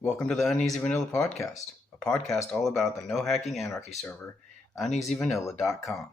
Welcome to the UnEasyVanilla PODCAST, a podcast all about the no-hacking anarchy server, UnEasyVanilla.com.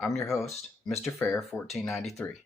I'm your host, MrFair1493.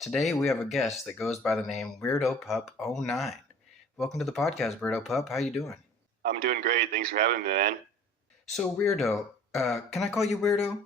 Today we have a guest that goes by the name Weirdopup09. Welcome to the podcast, Weirdopup. How you doing? I'm doing great. Thanks for having me, man. So Weirdo, can I call you Weirdo?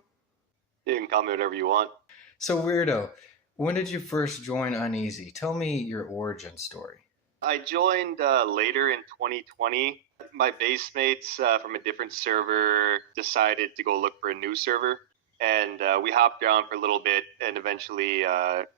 You can call me whatever you want. So Weirdo, when did you first join UnEasy? Tell me your origin story. I joined later in 2020. My base mates from a different server decided to go look for a new server, and we hopped around for a little bit, and eventually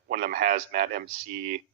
one of them, Hazmat MC,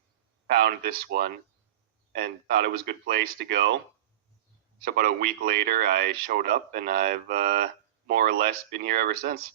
found this one and thought it was a good place to go. So about a week later, I showed up, and I've more or less been here ever since.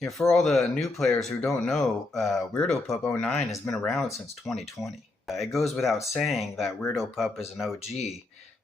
Yeah, for all the new players who don't know, Weirdopup09 has been around since 2020. It goes without saying that Weirdopup is an OG,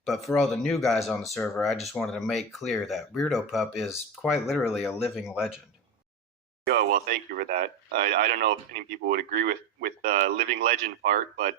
but for all the new guys on the server, I just wanted to make clear that Weirdopup is quite literally a living legend. Oh, well, thank you for that. I don't know if any people would agree with the living legend part, but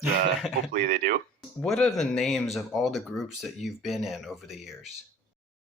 hopefully they do. What are the names of all the groups that you've been in over the years?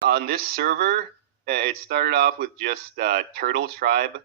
On this server, it started off with just Turtle Tribe,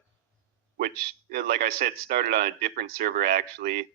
which, like I said, started on a different server, actually.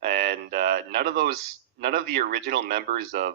And none of the original members of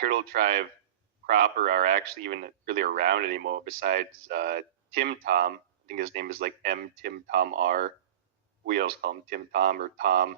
Turtle Tribe proper are actually even really around anymore, besides Tim Tom. I think his name is like M Tim Tom R. We always call him Tim Tom or Tom.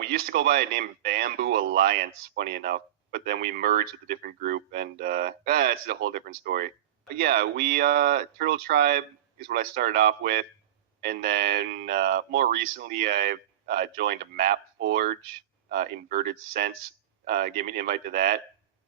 We used to go by a name Bamboo Alliance, funny enough, but then we merged with a different group, and it's a whole different story. But yeah, we Turtle Tribe is what I started off with, and then more recently I've joined Map Forge, Inverted Sense, gave me an invite to that.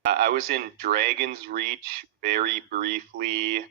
I was in Dragon's Reach very briefly,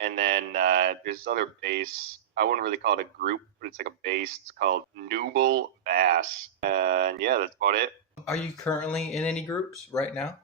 and then there's this other base. I wouldn't really call it a group, but it's like a base. It's called Nooble Bass. And yeah, that's about it. Are you currently in any groups right now?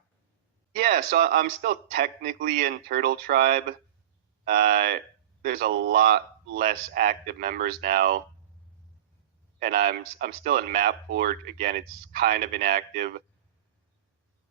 Yeah, so I'm still technically in Turtle Tribe. There's a lot less active members now. And I'm still in Map Forge. Again, it's kind of inactive.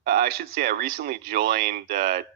I should say I recently joined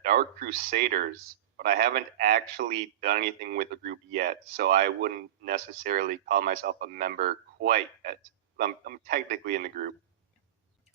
Dark Crusaders, but I haven't actually done anything with the group yet, so I wouldn't necessarily call myself a member quite yet. I'm technically in the group.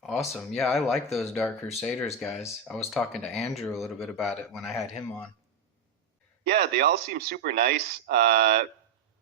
Awesome. Yeah, I like those Dark Crusaders guys. I was talking to Andrew a little bit about it when I had him on. Yeah, they all seem super nice.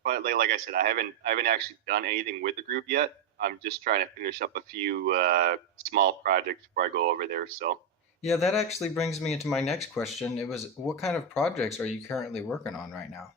But like I said, I haven't actually done anything with the group yet. I'm just trying to finish up a few small projects before I go over there. So yeah, that actually brings me into my next question. It was, what kind of projects are you currently working on right now?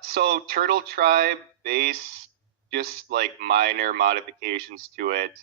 So Turtle Tribe base, just like minor modifications to it.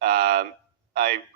I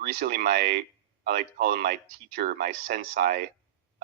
recently I like to call him my teacher, my sensei,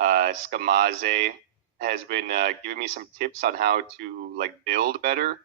Skamaze, has been giving me some tips on how to like build better.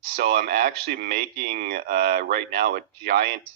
So I'm actually making right now a giant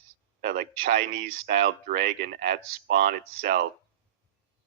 like Chinese style dragon at spawn itself,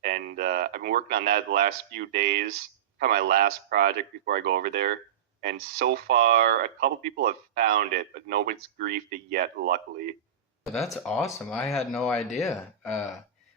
and I've been working on that the last few days. Kind of my last project before I go over there, and so far a couple people have found it, but nobody's griefed it yet, luckily. That's awesome. I had no idea.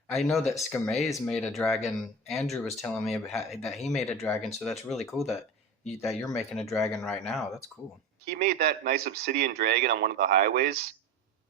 I know that Skamaze made a dragon. Andrew was telling me that he made a dragon, so that's really cool that you're making a dragon right now. That's cool. He made that nice obsidian dragon on one of the highways.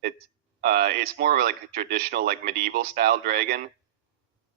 It's more of like a traditional like medieval style dragon.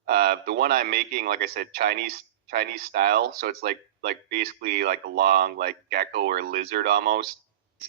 The one I'm making, like I said, Chinese style, so it's like basically like a long like gecko or lizard almost.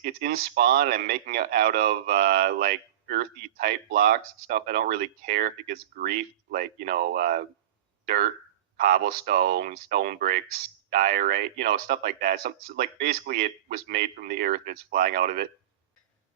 It's in spawn. I'm making it out of like earthy type blocks, stuff I don't really care if it gets griefed, like, dirt, cobblestone, stone bricks, diorite, stuff like that. So like basically it was made from the earth and it's flying out of it.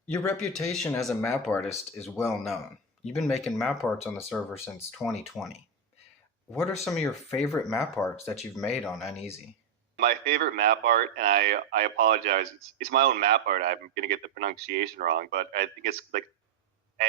Your reputation as a map artist is well known. You've been making map arts on the server since 2020. What are some of your favorite map arts that you've made on UnEasy? My favorite map art, and I apologize, it's my own map art. I'm gonna get the pronunciation wrong, but I think it's like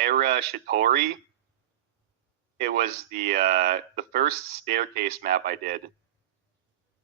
Era Shitori. It was the first staircase map I did.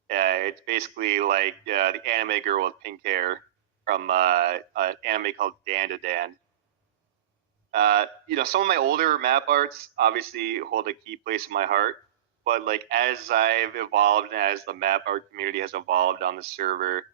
It's basically like the anime girl with pink hair from an anime called Dan to Dan. Some of my older map arts obviously hold a key place in my heart, but like as I've evolved and as the map art community has evolved on the server,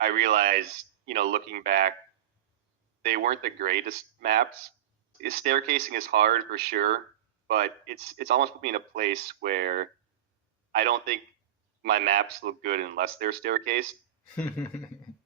I realized, looking back, they weren't the greatest maps. Staircasing is hard for sure, but it's almost put me in a place where I don't think my maps look good unless they're staircased.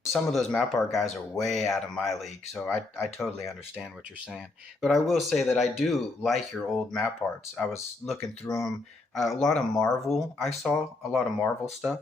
Some of those map art guys are way out of my league, so I totally understand what you're saying. But I will say that I do like your old map arts. I was looking through them. A lot of Marvel, I saw a lot of Marvel stuff.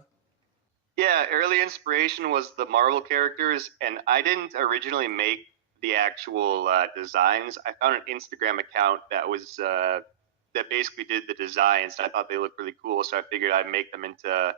Yeah, early inspiration was the Marvel characters, and I didn't originally make the actual designs. I found an Instagram account that was that basically did the designs. I thought they looked really cool, so I figured I'd make them into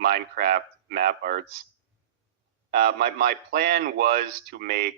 Minecraft map arts. My plan was to make,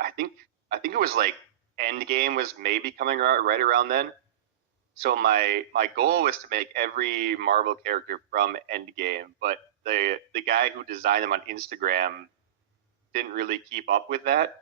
I think it was like Endgame was maybe coming out right around then. So my goal was to make every Marvel character from Endgame, but the guy who designed them on Instagram didn't really keep up with that.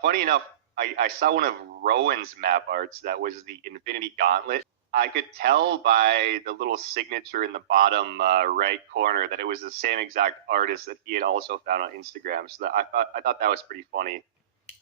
Funny enough, I saw one of Rowan's map arts that was the Infinity Gauntlet. I could tell by the little signature in the bottom right corner that it was the same exact artist that he had also found on Instagram. So I thought that was pretty funny.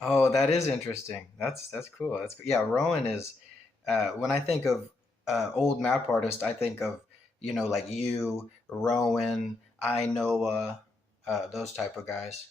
Oh, that is interesting. That's cool. Yeah. Rowan is when I think of old map artist, I think of like you, Rowan, I Noah, those type of guys.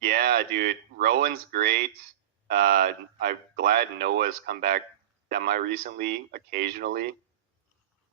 Yeah, dude, Rowan's great. I'm glad Noah's come back semi recently, occasionally.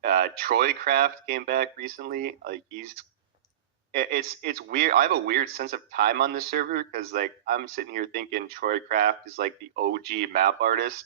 Troycraft came back recently. Like it's weird. I have a weird sense of time on this server because like I'm sitting here thinking Troycraft is like the OG map artist,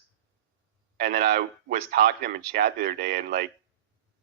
and then I was talking to him in chat the other day, and like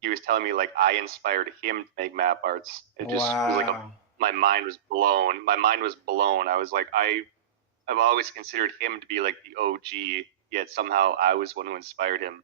he was telling me like I inspired him to make map arts. It just was like Wow. my mind was blown. My mind was blown. I was like I've always considered him to be like the OG, yet somehow I was one who inspired him.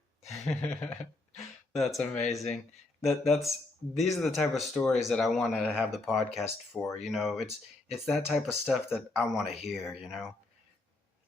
That's amazing. That's these are the type of stories that I want to have the podcast for. It's that type of stuff that I want to hear.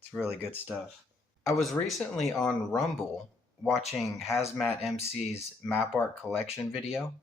It's really good stuff. I was recently on Rumble watching Hazmat MC's map art collection video,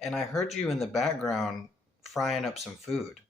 and I heard you in the background frying up some food.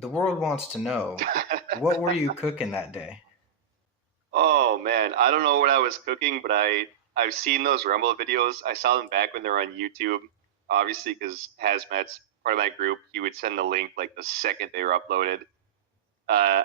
The world wants to know, what were you cooking that day? Oh man, I don't know what I was cooking, but I've seen those Rumble videos. I saw them back when they were on YouTube, obviously because Hazmat's part of my group. He would send the link like the second they were uploaded. Uh,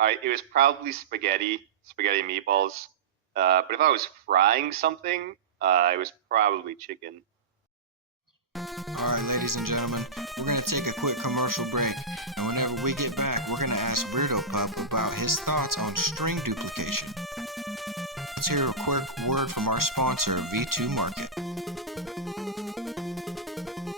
it was probably spaghetti meatballs. But if I was frying something, it was probably chicken. All right, ladies and gentlemen, we're going to take a quick commercial break. And whenever we get back, we're going to ask Weirdopup about his thoughts on string duplication. Let's hear a quick word from our sponsor, V2 Market.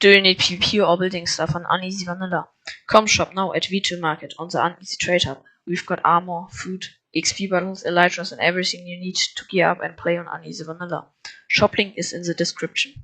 Do you need PvP or building stuff on UnEasyVanilla? Come shop now at V2 Market on the UnEasy Trade Hub. We've got armor, food, XP bottles, elytras, and everything you need to gear up and play on UnEasyVanilla. Shop link is in the description.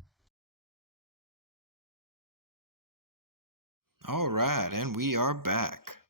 Alright, and we are back.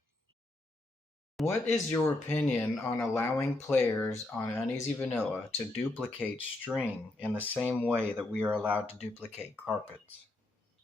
What is your opinion on allowing players on UnEasyVanilla to duplicate string in the same way that we are allowed to duplicate carpets?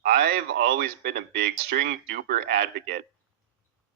I've always been a big string duper advocate.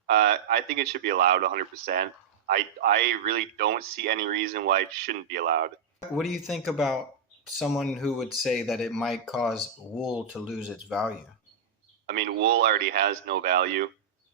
I think it should be allowed 100%. I really don't see any reason why it shouldn't be allowed. What do you think about someone who would say that it might cause wool to lose its value? I mean, wool already has no value.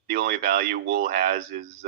The only value wool has is,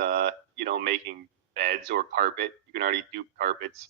making beds or carpet. You can already dupe carpets.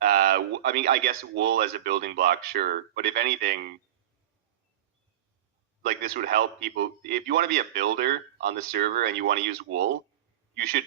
I mean, I guess wool as a building block, sure. But if anything, like this would help people. If you want to be a builder on the server and you want to use wool, you should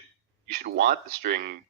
want the string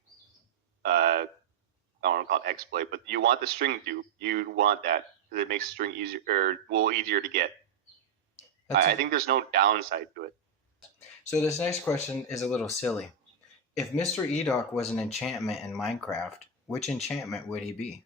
I don't want to call it exploit, but you want the string dupe. You'd want that because it makes string easier easier to get. I think there's no downside to it. So this next question is a little silly. If Mr. Edoc was an enchantment in Minecraft, which enchantment would he be?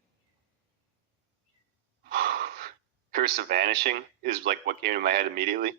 Curse of Vanishing is like what came to my head immediately.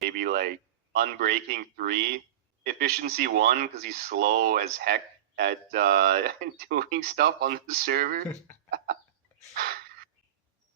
Maybe like Unbreaking 3, Efficiency 1 because he's slow as heck at doing stuff on the server.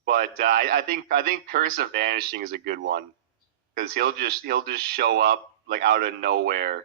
But I think Curse of Vanishing is a good one because he'll just show up like out of nowhere,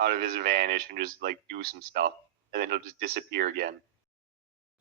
out of his vanish, and just like do some stuff, and then he'll just disappear again.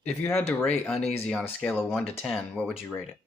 If you had to rate UnEasy on a scale of 1 to 10, what would you rate it?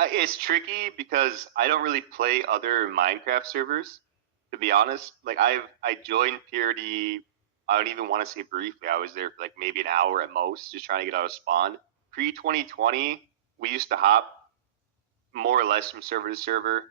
It's tricky because I don't really play other Minecraft servers, to be honest. Like I joined Purity, I don't even want to say briefly. I was there for like maybe an hour at most, just trying to get out of spawn. Pre-2020, we used to hop more or less from server to server.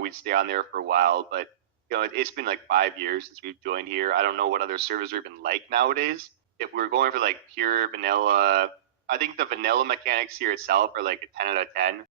We'd stay on there for a while, but it's been like 5 years since we've joined here. I don't know what other servers are even like nowadays. If we're going for like pure vanilla, I think the vanilla mechanics here itself are like a 10 out of 10.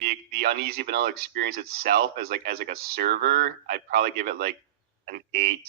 The UnEasy vanilla experience itself as a server, I'd probably give it like an 8.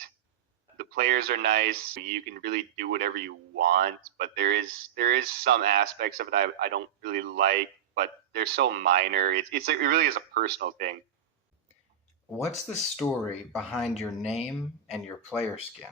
The players are nice. You can really do whatever you want, but there is some aspects of it I don't really like, but they're so minor. It really is a personal thing. What's the story behind your name and your player skin?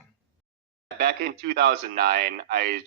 Back in 2009, I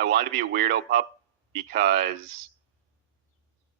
wanted to be a Weirdopup because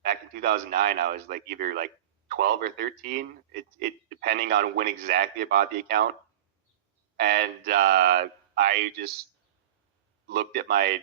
back in 2009 I was like either like 12 or 13. It depending on when exactly I bought the account. And I just looked at my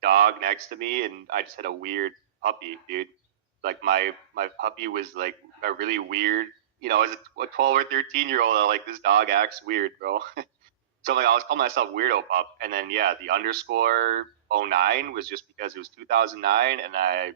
dog next to me, and I just had a weird puppy, dude. Like my puppy was like a really weird, as a 12 or 13-year-old, I like, this dog acts weird, bro. So like I was calling myself Weirdopup, and then yeah, the underscore 09 was just because it was 2009, and I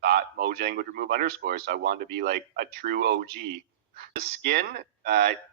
thought Mojang would remove underscores, so I wanted to be like a true OG. The skin,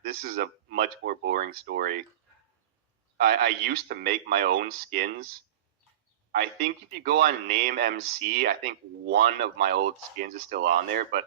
this is a much more boring story. I used to make my own skins. I think if you go on Name MC, I think one of my old skins is still on there, but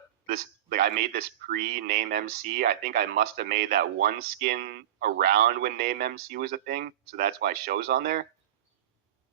I made this pre-Name MC. I think I must have made that one skin around when Name MC was a thing, so that's why it shows on there.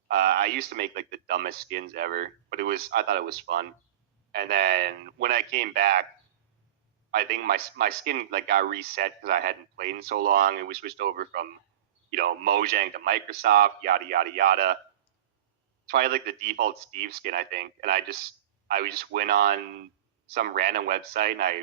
I used to make like the dumbest skins ever, but I thought it was fun. And then when I came back, I think my skin like got reset because I hadn't played in so long, and we switched over from Mojang to Microsoft, yada yada yada. So I had like the default Steve skin, I think, and I just went on some random website and I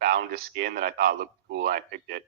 found a skin that I thought looked cool and I picked it.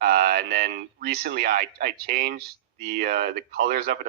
And then recently I changed the colors of it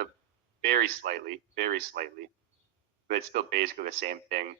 very slightly, but it's still basically the same thing.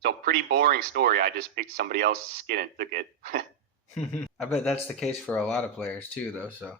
So pretty boring story. I just picked somebody else's skin and took it. I bet that's the case for a lot of players too, though. So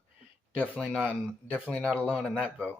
definitely not alone in that boat.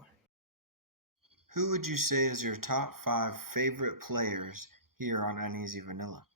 Who would you say is your top 5 favorite players here on UnEasy Vanilla?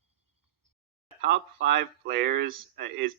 Top 5 players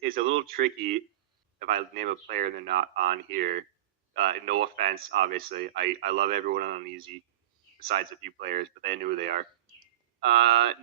is a little tricky if I name a player and they're not on here. No offense, obviously. I love everyone on UnEasy besides a few players, but they know who they are.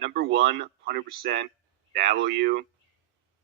Number 1, 100% W.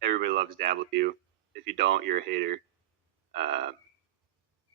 Everybody loves W. If you don't, you're a hater.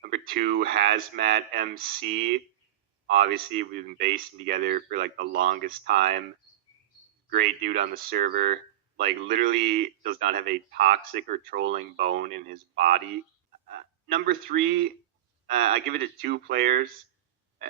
Number 2, Hazmat MC. Obviously, we've been basing together for like the longest time. Great dude on the server. Like literally does not have a toxic or trolling bone in his body. Number 3, I give it to 2 players.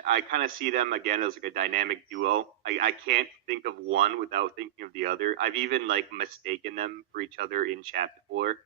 I kind of see them again as like a dynamic duo. I can't think of one without thinking of the other. I've even like mistaken them for each other in chat before.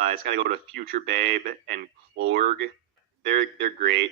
It's got to go to Future Babe and Klorg. They're great.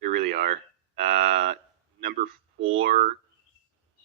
They really are. Number 4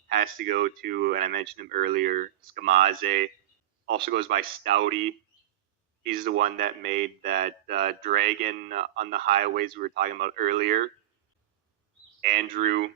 has to go to, and I mentioned him earlier, Skamaze. Also goes by Stouty. He's the one that made that dragon on the highways we were talking about earlier. Andrew.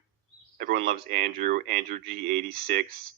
Everyone loves Andrew. Andrew G86.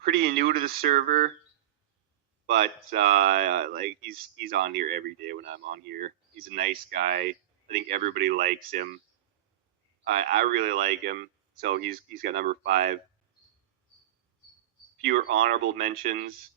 Pretty new to the server, but like he's on here every day when I'm on here. He's a nice guy. I think everybody likes him. I really like him, so he's got number 5. Fewer honorable mentions,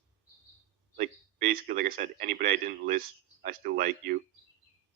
like basically, like I said, anybody I didn't list, I still like you.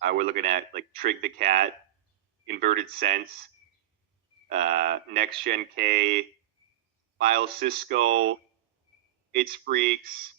We're looking at like Trig the Cat, Inverted Sense, Next Gen K, File Cisco, It's Freaks,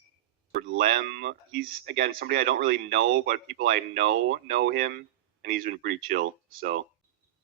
Lem. He's again somebody I don't really know, but people I know him, and he's been pretty chill. So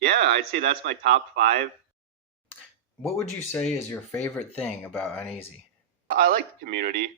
yeah, I'd say that's my top 5. What would you say is your favorite thing about UnEasy? I like the community.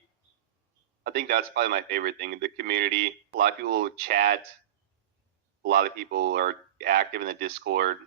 I think that's probably my favorite thing. The community. A lot of people chat. A lot of people are active in the Discord,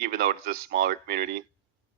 even though it's a smaller community.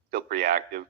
Still pretty active.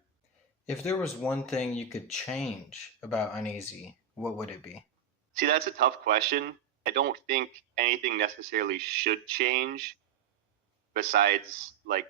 If there was one thing you could change about UnEasy, what would it be? See, that's a tough question. I don't think anything necessarily should change besides like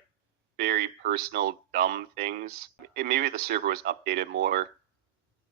very personal dumb things. Maybe the server was updated more,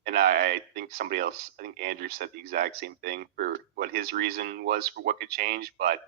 and I think somebody else, I think Andrew said the exact same thing for what his reason was for what could change, but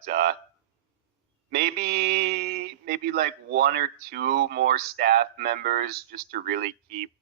maybe like 1 or 2 more staff members just to really keep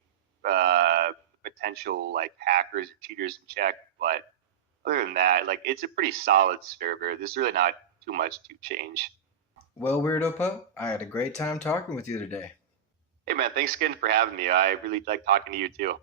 potential like hackers or cheaters in check. But other than that, like it's a pretty solid server. There's really not too much to change. Well, Weirdopup, I had a great time talking with you today. Hey man, thanks again for having me. I really like talking to you too.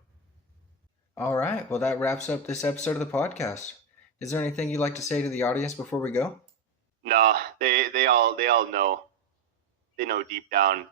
All right, well that wraps up this episode of the podcast. Is there anything you'd like to say to the audience before we go? No, they all know. They know deep down.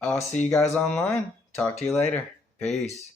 I'll see you guys online. Talk to you later. Peace.